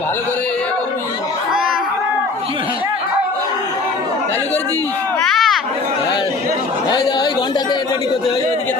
ভালো করে চালু করেছিস ওই ঘন্টাতে রেডি করতে হবে ওইদিকে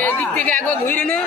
এদিক থেকে একবার ধুইরে নে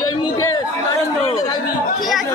ওই মুখে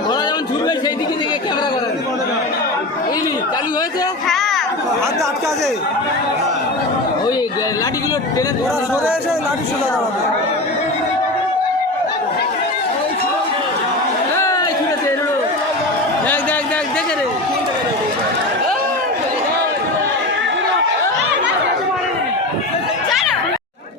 ঘোড়া যেমন ছুটবে সেই দিকে থেকে ক্যামেরা করাবে বুঝলি চালু হয়েছে আটকা আছে ওই লাঠিগুলো টেনে সরে এসে লাঠি সোজা দাঁড়াবে দেখ দেখ দেখ দেখে রে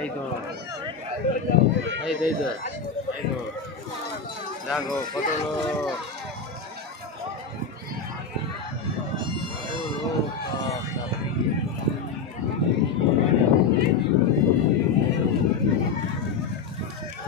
এই তো এই তো এই তো এই তো দেখো কত লোক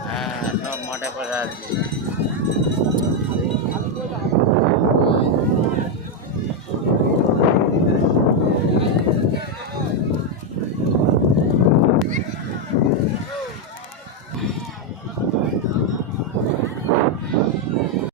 হ্যাঁ সব মাঠে পড়ে আছে